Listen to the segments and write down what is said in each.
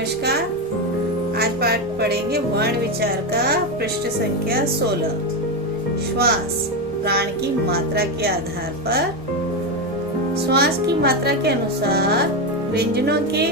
नमस्कार। आज पाठ पढ़ेंगे वर्ण विचार का पृष्ठ संख्या 16। श्वास प्राण की मात्रा के आधार पर श्वास की मात्रा के अनुसार व्यंजनों के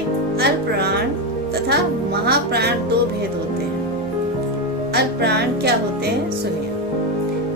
अल्पप्राण तथा महाप्राण दो भेद होते हैं। अल्पप्राण क्या होते हैं सुनिए।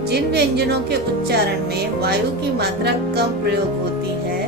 जिन व्यंजनों के उच्चारण में वायु की मात्रा कम प्रयोग होती है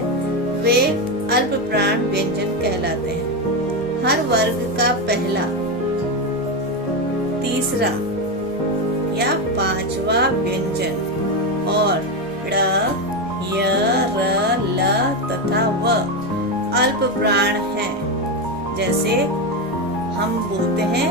वे अल्पप्राण व्यंजन कहलाते हैं। हर वर्ग का पहला, तीसरा या पांचवा व्यंजन और ड़, य, र, ल तथा व अल्पप्राण है। जैसे हम बोलते हैं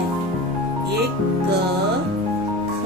ये क, ख,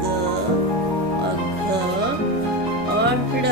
ग और घ और ड़।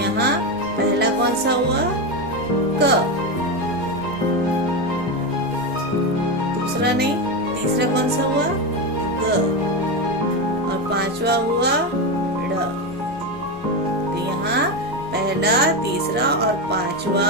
यहाँ पहला कौन सा हुआ? क। दूसरा नहीं, तीसरा कौन सा हुआ? ग। और पांचवा हुआ ड़। तो यहाँ पहला, तीसरा और पांचवा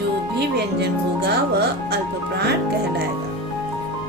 जो भी व्यंजन होगा वह अल्पप्राण कहलाएगा।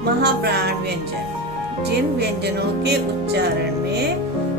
महाप्राण व्यंजन जिन व्यंजनों के उच्चारण में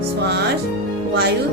श्वास वायु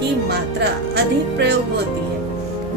की मात्रा अधिक प्रयोग होती है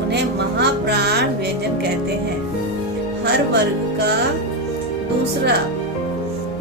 उन्हें महाप्राण व्यंजन कहते हैं। हर वर्ग का दूसरा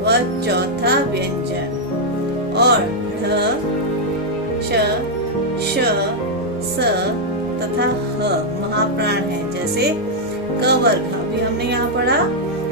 व चौथा व्यंजन और ढ, श, श, स तथा ह महाप्राण है। जैसे क वर्ग, अभी हमने यहाँ पढ़ा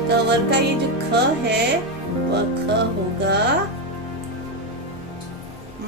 क वर्ग का ये जो ख है वह ख होगा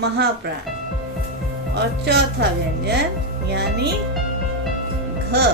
महाप्राण और चौथा व्यंजन यानी घ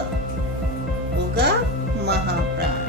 होगा महाप्राण।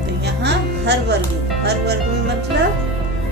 तो यहाँ हर वर्ग में मतलब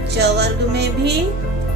च वर्ग में भी,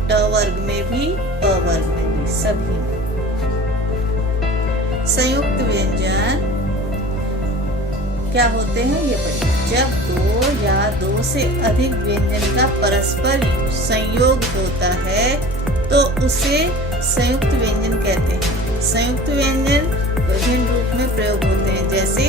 ट वर्ग में भी, प वर्ग में भी, सभी में। संयुक्त व्यंजन क्या होते हैं ये पढ़िए। जब दो या दो से अधिक व्यंजन का परस्पर संयोग होता है तो उसे संयुक्त व्यंजन कहते हैं। संयुक्त व्यंजन विभिन्न रूप में प्रयोग होते हैं। जैसे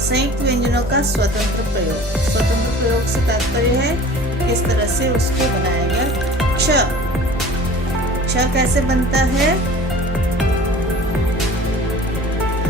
संयुक्त व्यंजनों का स्वतंत्र प्रयोग। स्वतंत्र प्रयोग से तात्पर्य है किस तरह से उसको बनाया गया। क्ष कैसे बनता है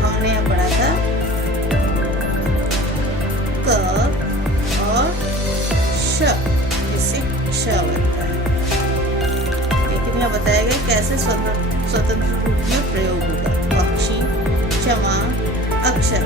हमने यहाँ पढ़ा था। क और श इससे क्ष बनता है। लेकिन यहाँ बताया गया कैसे स्वतंत्र रूप में प्रयोग होगा। पक्षी, क्षमा, अक्षर।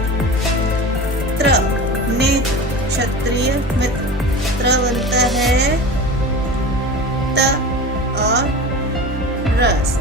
त्र नेत्र, क्षत्रिय, मित्र। त्र बनता है त और रस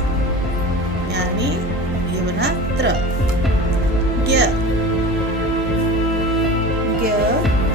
यानी ये बना त्र। ज्ञ,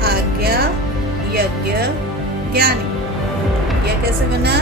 आज्ञा, यज्ञ, ज्ञानी। यह कैसे बना?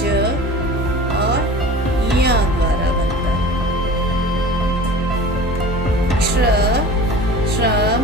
ज और य द्वारा बनता है। श्रम,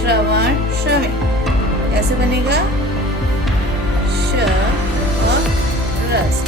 श्रवण, श्रमिक कैसे बनेगा? श और रस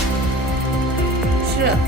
श्रम।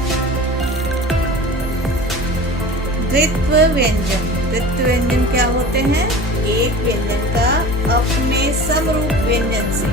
द्वित्व व्यंजन। द्वित्व व्यंजन क्या होते हैं? एक व्यंजन का अपने समरूप व्यंजन से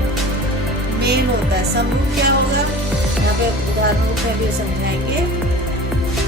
मेल होता है। समरूप क्या होगा यहाँ पे उदाहरण रूप में भी समझाएंगे।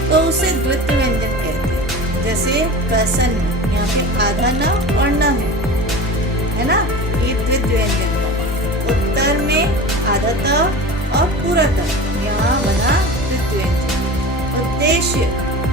तो उसे द्वित्व व्यंजन कहते हैं। जैसे प्रसन्न, यहाँ पे आधा न और न है ना, ये द्वित्व व्यंजन है। उत्तर में आधा त और पूरा त, यहाँ बना द्वित्व व्यंजन। उद्देश्य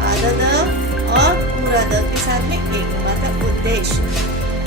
आधा द और पूरा द के साथ में एक मतलब उद्देश्य।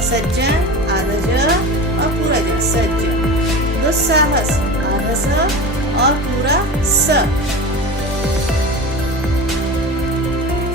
सज्जन आधा ज और पूरा ज सज्जन। दुस्साहस आधा स और पूरा स।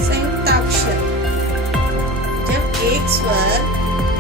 संयुक्ताक्षर जब एक स्वर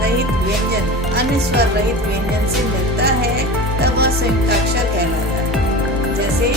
रहित व्यंजन अन्य स्वर रहित व्यंजन से मिलता है तब वह संयुक्ताक्षर कहलाता है। जैसे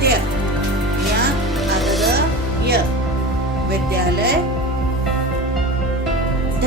त्य या आधा य विद्यालय। ध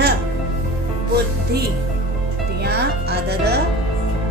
बुद्धि, यहाँ आधा ध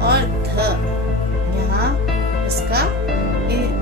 और ध, यहाँ इसका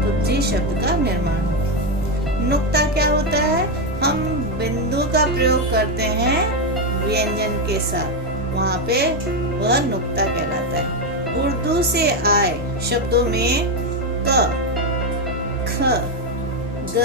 बुद्धि शब्द का निर्माण होगा। नुक्ता क्या होता है? हम बिंदु का प्रयोग कर करते हैं व्यंजन के साथ, वहां पे वह नुक्ता कहलाता है। उर्दू से आए शब्दों में क, ख, ग,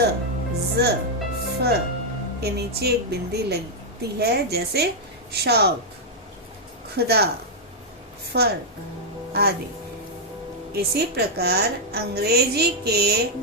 ज, फ के नीचे एक बिंदी लगती है, जैसे शौक, खुदा, फर्क आदि। इसी प्रकार अंग्रेजी के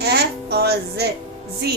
एफ और जी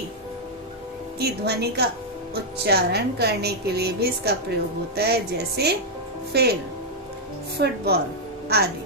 की ध्वनि का उच्चारण करने के लिए भी इसका प्रयोग होता है, जैसे फेल, फुटबॉल आदि।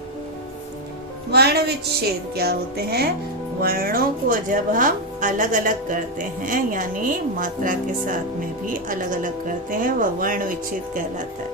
वर्ण विच्छेद क्या होते हैं? वर्णों को जब हम अलग अलग करते हैं, यानी मात्रा के साथ में भी अलग अलग करते हैं, वह वर्ण विच्छेद कहलाता है।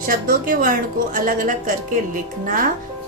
शब्दों के वर्ण को अलग अलग करके लिखना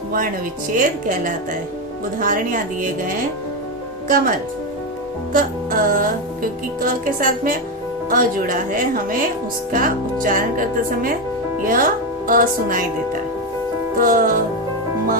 वर्ण विच्छेद कहलाता है। उदाहरण यहाँ दिए गए हैं। कमल, क क्योंकि क के साथ में अ जुड़ा है, हमें उसका उच्चारण करते समय यह अ सुनाई देता है। क म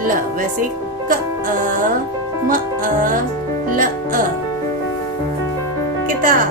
ल, वैसे ही क म ल अ। किताब,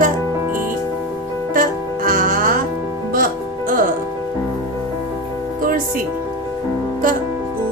क ई त आ ब अ। कुर्सी, क उ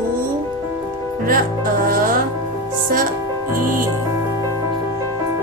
र अ स ई।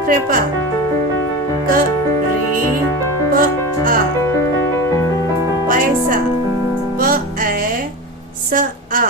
कृपा, क री प आ। पैसा, प ए स आ।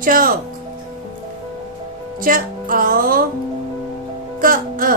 चौक, च औ क अ।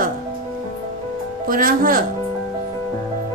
पुनः,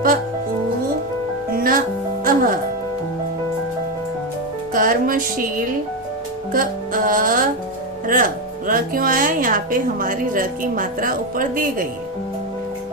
प उ न अह। कर्मशील, क अ र। र क्यों आया? यहाँ पे हमारी र की मात्रा ऊपर दी गई है।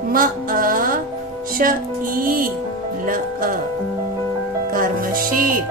म अ श ई ल अ। कर्मशील।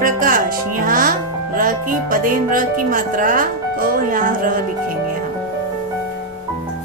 प्रकाश, यहाँ र की पदेन र की मात्रा को यहाँ र लिखेंगे हम।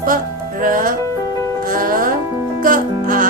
प र अ क आ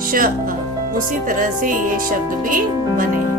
श अ। उसी तरह से ये शब्द भी बने हैं।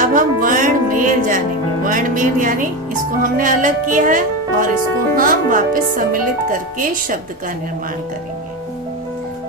अब हम वर्ण मेल जानेंगे। वर्ण मेल यानी इसको हमने अलग किया है और इसको हम वापस सम्मिलित करके शब्द का निर्माण करेंगे।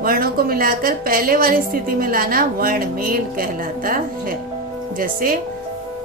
वर्णों को मिलाकर पहले वाली स्थिति में लाना वर्ण मेल कहलाता है। जैसे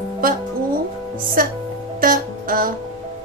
प उ स त अ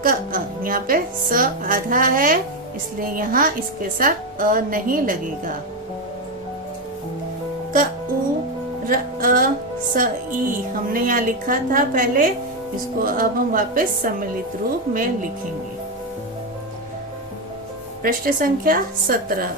क अ। यहाँ पे स आधा है, इसलिए यहाँ इसके साथ अ नहीं लगेगा। क उ र अ स ई हमने यहाँ लिखा था पहले, इसको अब हम वापस सम्मिलित रूप में लिखेंगे। प्रश्न संख्या 17।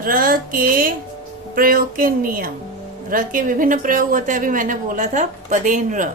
र के प्रयोग के नियम। र के विभिन्न प्रयोग होते हैं। अभी मैंने बोला था पदेन र,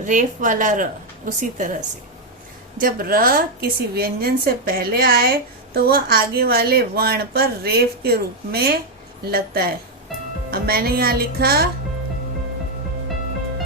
रेफ वाला र। उसी तरह से जब र किसी व्यंजन से पहले आए तो वह आगे वाले वर्ण पर रेफ के रूप में लगता है। अब मैंने यहाँ लिखा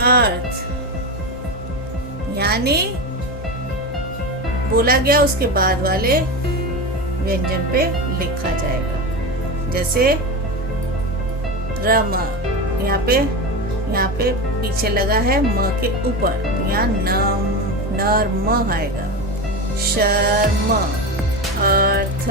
अर्थ, यानी बोला गया उसके बाद वाले व्यंजन पे लिखा जाएगा। जैसे रम, यहाँ पे पीछे लगा है म के ऊपर, तो यहाँ नर्म आएगा। शर्म, अर्थ।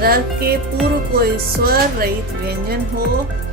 र के पूर्व कोई स्वर रहित व्यंजन हो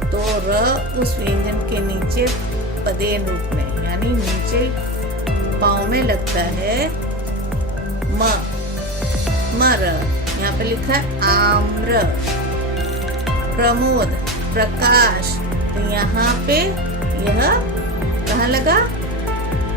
तो र उस व्यंजन के नीचे पदेन रूप में, यानी नीचे पाँव में लगता है म। मर, यहाँ पे लिखा है आम्र। प्रमोद, प्रकाश, तो यहाँ पे यह कहाँ लगा?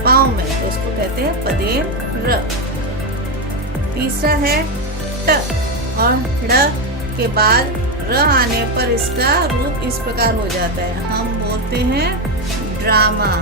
पाँव में, तो उसको कहते हैं पदेन र। तीसरा है ट और ड़ के बाद र आने पर इसका रूप इस प्रकार हो जाता है। हम बोलते हैं ड्रामा,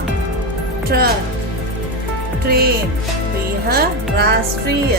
ट्रक, ट्रेन, तो यह राष्ट्रीय।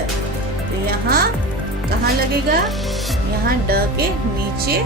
तो यहाँ कहाँ लगेगा? यहाँ ड के नीचे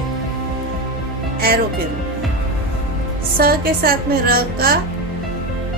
एरो के रूप में। स के साथ में र का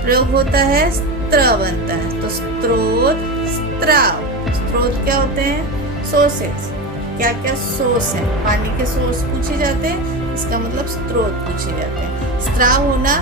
प्रयोग होता है, स्त्र बनता है। तो स्त्रोत, स्त्राव। स्त्रोत क्या होते हैं? सोर्सेस। क्या क्या सोर्स है? पानी के सोर्स पूछे जाते हैं, इसका मतलब स्त्रोत पूछे जाते हैं। स्त्राव होना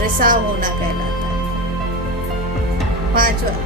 रिसाव होना कहलाता है। 5वां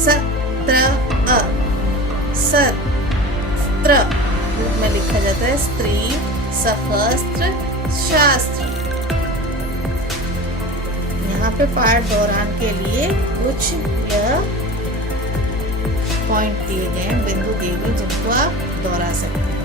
सत्र सत्र रूप में लिखा जाता है। स्त्री, सहस्त्र, शास्त्र। यहाँ पे पाठ दोहरान के लिए कुछ यह पॉइंट दिए गए हैं, बिंदु दिए गए जिनको आप दोहरा सकते हैं।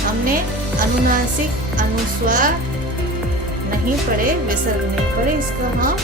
हमने अनुनासिक, अनुस्वार नहीं पढ़े, विसर्ग नहीं पढ़े, इसको हम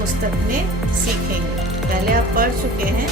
पुस्तक में सीखेंगे। पहले आप पढ़ चुके हैं,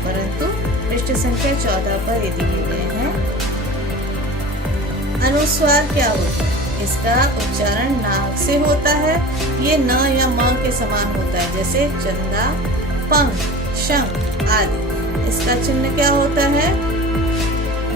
परंतु पृष्ठ संख्या 14 पर ये दिए गए हैं। अनुस्वार क्या होता है? इसका उच्चारण नाक से होता है। ये न या म के समान होता है, जैसे चंदा, पंख, शंख आदि। इसका चिन्ह क्या होता है?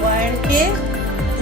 वर्ण के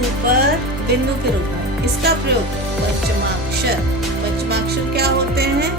ऊपर बिंदु के रूप में। इसका प्रयोग पंचमाक्षर। पंचमाक्षर क्या होते हैं?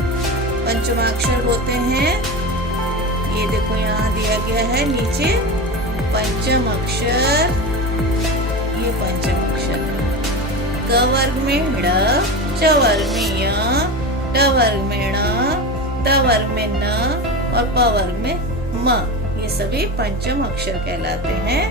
पंचमाक्षर होते हैं, ये देखो यहाँ दिया गया है नीचे, पंचम अक्षर, ये पंचम अक्षर है। क वर्ग में ड़, च वर्ग में य, ट वर्ग में ण, त वर्ग में न और प वर्ग में म। ये सभी पंचम अक्षर कहलाते हैं।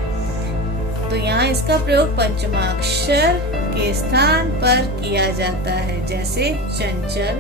तो यहाँ इसका प्रयोग पंचमाक्षर के स्थान पर किया जाता है, जैसे चंचल,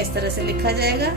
इस तरह से लिखा जाएगा।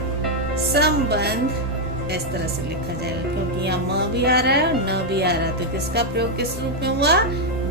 संबंध, इस तरह से लिखा जाएगा, क्योंकि यहाँ म भी आ रहा है और न भी आ रहा है, तो किसका प्रयोग किस रूप में हुआ?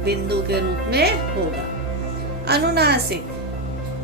बिंदु के रूप में होगा। अनुनासिक,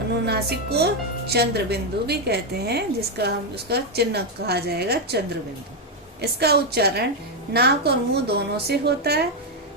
अनुनासिक को चंद्र बिंदु भी कहते हैं, जिसका हम उसका चिन्ह कहा जाएगा चंद्र बिंदु। इसका उच्चारण नाक और मुंह दोनों से होता है,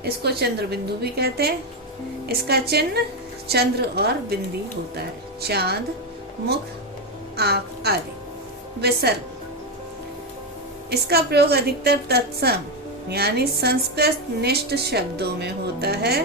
इसको चंद्र बिंदु भी कहते हैं। इसका चिन्ह चंद्र और बिंदी होता है, चांद, मुख, आंख आदि। विसर्ग, इसका प्रयोग अधिकतर तत्सम यानी संस्कृत निष्ठ शब्दों में होता है।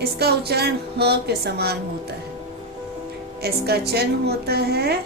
इसका उच्चारण ह के समान होता है। इसका चिन्ह होता है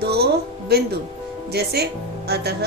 दो बिंदु, जैसे अतः,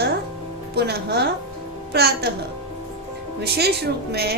पुनः, प्रातः। विशेष रूप में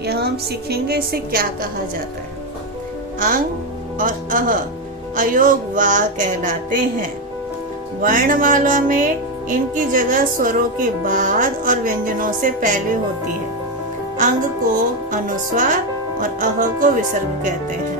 यह हम सीखेंगे इसे क्या कहा जाता है। अंग और अह अयोग वा कहलाते हैं। वर्णमाला में इनकी जगह स्वरों के बाद और व्यंजनों से पहले होती है। अंग को अनुस्वार और अह को विसर्ग कहते हैं।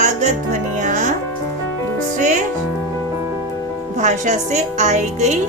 आगत ध्वनियां दूसरे भाषा से आई गई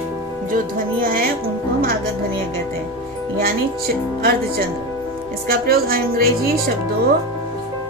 जो ध्वनियां हैं उनको हम आगत ध्वनियां कहते हैं, यानी अर्धचंद्र। इसका प्रयोग अंग्रेजी शब्दों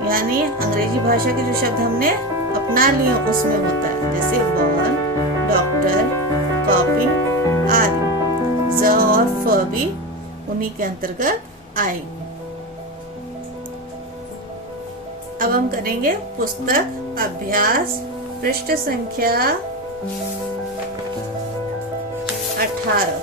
यानी अंग्रेजी भाषा के जो शब्द हमने अपना लिए उसमें होता है, जैसे बॉल, डॉक्टर, कॉपी आदि। ज और फ भी उन्हीं के अंतर्गत आएंगे। अब हम करेंगे पुस्तक अभ्यास, पृष्ठ संख्या 18।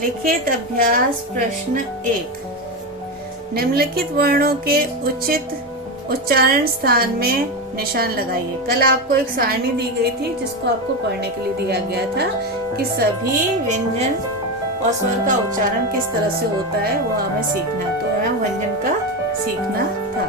लिखित अभ्यास प्रश्न 1। निम्नलिखित वर्णों के उचित उच्चारण स्थान में निशान लगाइए। कल आपको एक सारणी दी गई थी जिसको आपको पढ़ने के लिए दिया गया था कि सभी व्यंजन और स्वर का उच्चारण किस तरह से होता है, वो हमें सीखना। तो यहाँ व्यंजन का सीखना था।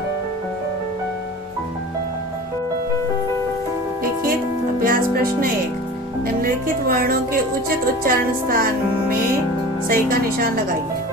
लिखित अभ्यास प्रश्न 1। निम्नलिखित वर्णों के उचित उच्चारण स्थान में सही का निशान लगाइए।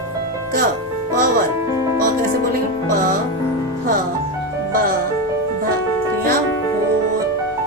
क, प वर्ग, प कैसे बोलेंगे? प, ह, ब, भ। तो यहाँ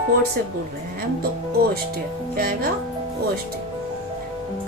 होठ से बोल रहे हैं हम, तो ओष्ठ्य क्या आएगा? ओष्ठ्य।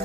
ख,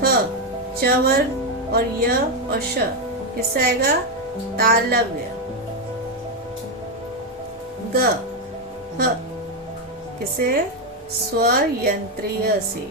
च वर्ग और य और श किससे आएगा? तालव्य। ग, ह किसे? स्वर यंत्रीय से।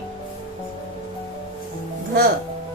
घ,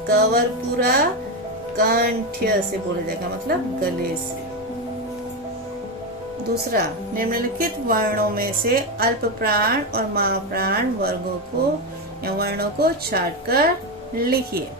क वर्ग पूरा कंठ्य से बोला जाएगा, मतलब गले से। दूसरा, निम्नलिखित वर्णों में से अल्प प्राण और महाप्राण वर्गों को या वर्णों को छांटकर लिखिए।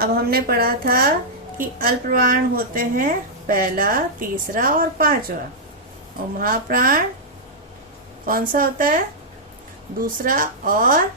अब हमने पढ़ा था कि अल्प प्राण होते हैं पहला, तीसरा और पांचवा, और महाप्राण कौन सा होता है? दूसरा और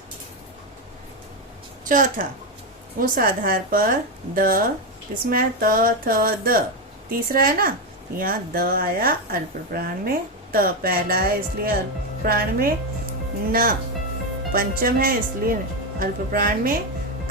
चौथा। उस आधार पर द किसमें है? त, थ, द तीसरा है ना, यहाँ द आया अल्प प्राण में, त पहला है इसलिए अल्प प्राण में, न पंचम है इसलिए अल्प प्राण में,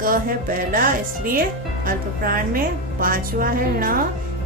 क है पहला इसलिए अल्प प्राण में, पांचवा है ण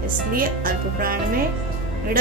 इसलिए अल्प प्राण में, ड़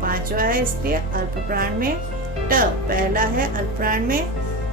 पांचवा है इसलिए अल्प प्राण में, ट पहला है अल्प प्राण में,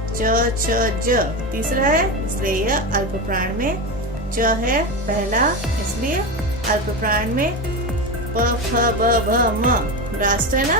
च छ ज तीसरा है इसलिए यह अल्प प्राण में, च है पहला इसलिए अल्प प्राण में, प फ ब भ म राष्ट्र है ना,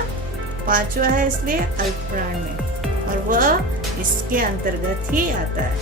पांचवा है इसलिए अल्प प्राण में और वह इसके अंतर्गत ही आता है।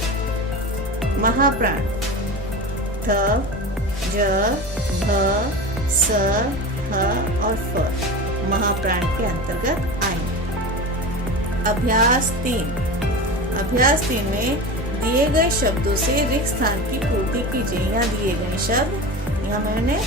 महाप्राण थ ज भ स ह और फ महाप्राण के अंतर्गत आएंगे। अभ्यास 3 में दिए गए शब्दों से रिक्त स्थान की पूर्ति कीजिए। यहाँ दिए गए शब्द, यहाँ मैंने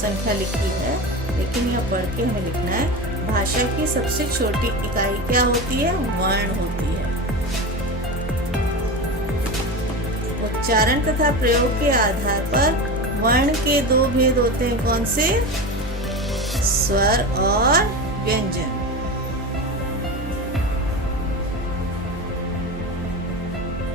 संख्या लिखी है लेकिन यह पढ़ के हमें लिखना है। भाषा की सबसे छोटी इकाई क्या होती है? वर्ण होती है। उच्चारण तथा प्रयोग के आधार पर वर्ण के 2 भेद होते हैं। कौन से? स्वर और व्यंजन।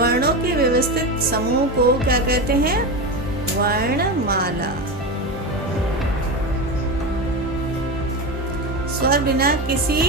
वर्णों के व्यवस्थित समूह को क्या कहते हैं? वर्णमाला। स्वर बिना किसी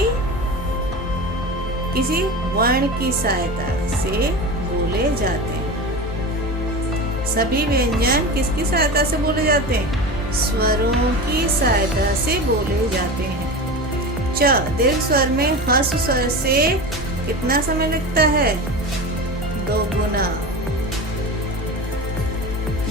वर्ण की सहायता से बोले जाते हैं। सभी व्यंजन किसकी सहायता से बोले जाते हैं? स्वरों की सहायता से बोले जाते हैं। च दीर्घ स्वर में ह्रस्व स्वर से कितना समय लगता है? 2 गुना।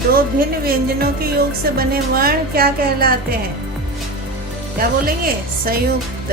2 भिन्न व्यंजनों के योग से बने वर्ण क्या कहलाते हैं? क्या बोलेंगे? संयुक्त।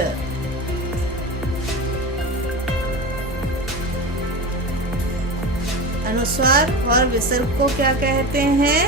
अनुस्वार और विसर्ग को क्या कहते हैं?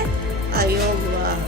अयोगवाह।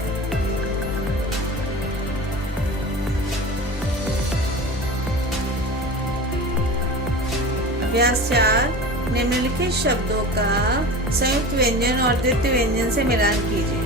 अभ्यास 4 निम्नलिखित शब्दों का संयुक्त व्यंजन और द्वितीय व्यंजन से मिलान कीजिए।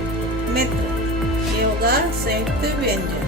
मित्र, ये होगा संयुक्त व्यंजन।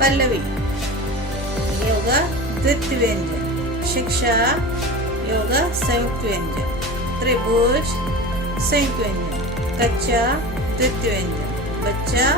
पल्लवी, ये होगा द्वितीय व्यंजन। शिक्षा, ये होगा संयुक्त व्यंजन। त्रिभुज, संयुक्त व्यंजन। कच्चा, द्वितीय व्यंजन। बच्चा,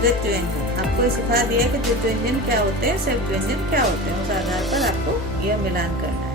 द्वितीय व्यंजन। आपको सिखा दिया कि द्वितीय व्यंजन क्या होते हैं, संयुक्त व्यंजन क्या होते हैं। उस आधार पर आपको यह मिलान करना है।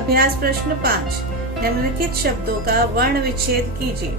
अभ्यास प्रश्न 5 निम्नलिखित शब्दों का वर्ण विच्छेद कीजिए।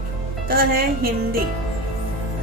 क है हिंदी,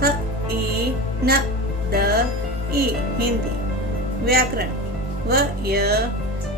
ह ई न द ई हिंदी। व्याकरण व य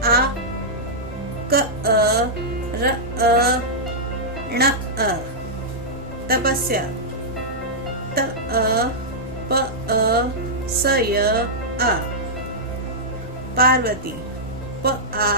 आ क अ र अ ण अ। तपस्या त अ प अ स य आ। पार्वती प आ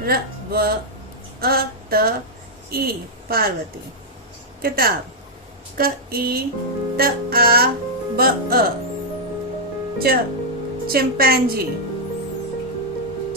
र व अ त ई पार्वती। किताब क ई त आ ब अ। चिंपैंजी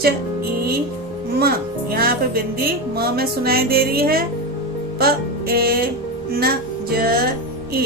च ई म। यहाँ पे बिंदी म में सुनाई दे रही है। प ए न ज ई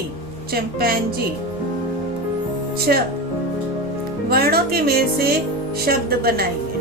चिंपैंजी। छ वर्णों के मेल से शब्द बनाइए।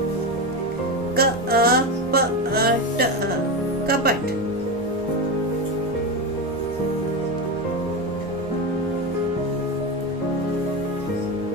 क अ प अ ट अ। कपट।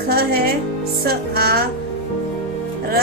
ख है स आ र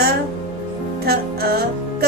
थ अ क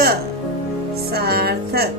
सार्थक।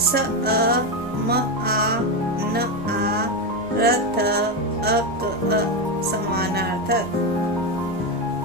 स अ म आ न आ र थ अ क अ समानार्थक।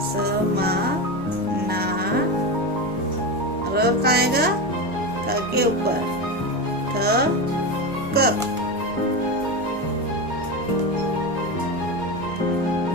समाना र का आएगा क के ऊपर। थ क।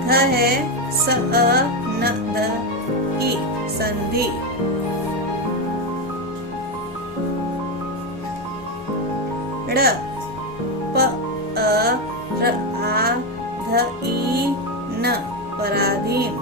ध है स अ न द ई संधि। ड़ प अ र आ ध ई न पराधीन।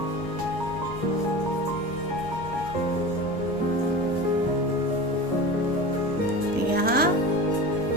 यहाँ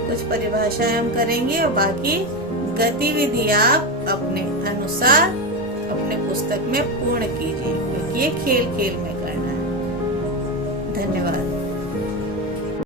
कुछ परिभाषाएं हम करेंगे और बाकी गतिविधि आप अपने अनुसार अपने पुस्तक पुस्तक में पूर्ण कीजिए, क्योंकि ये खेल खेल में करना है। धन्यवाद।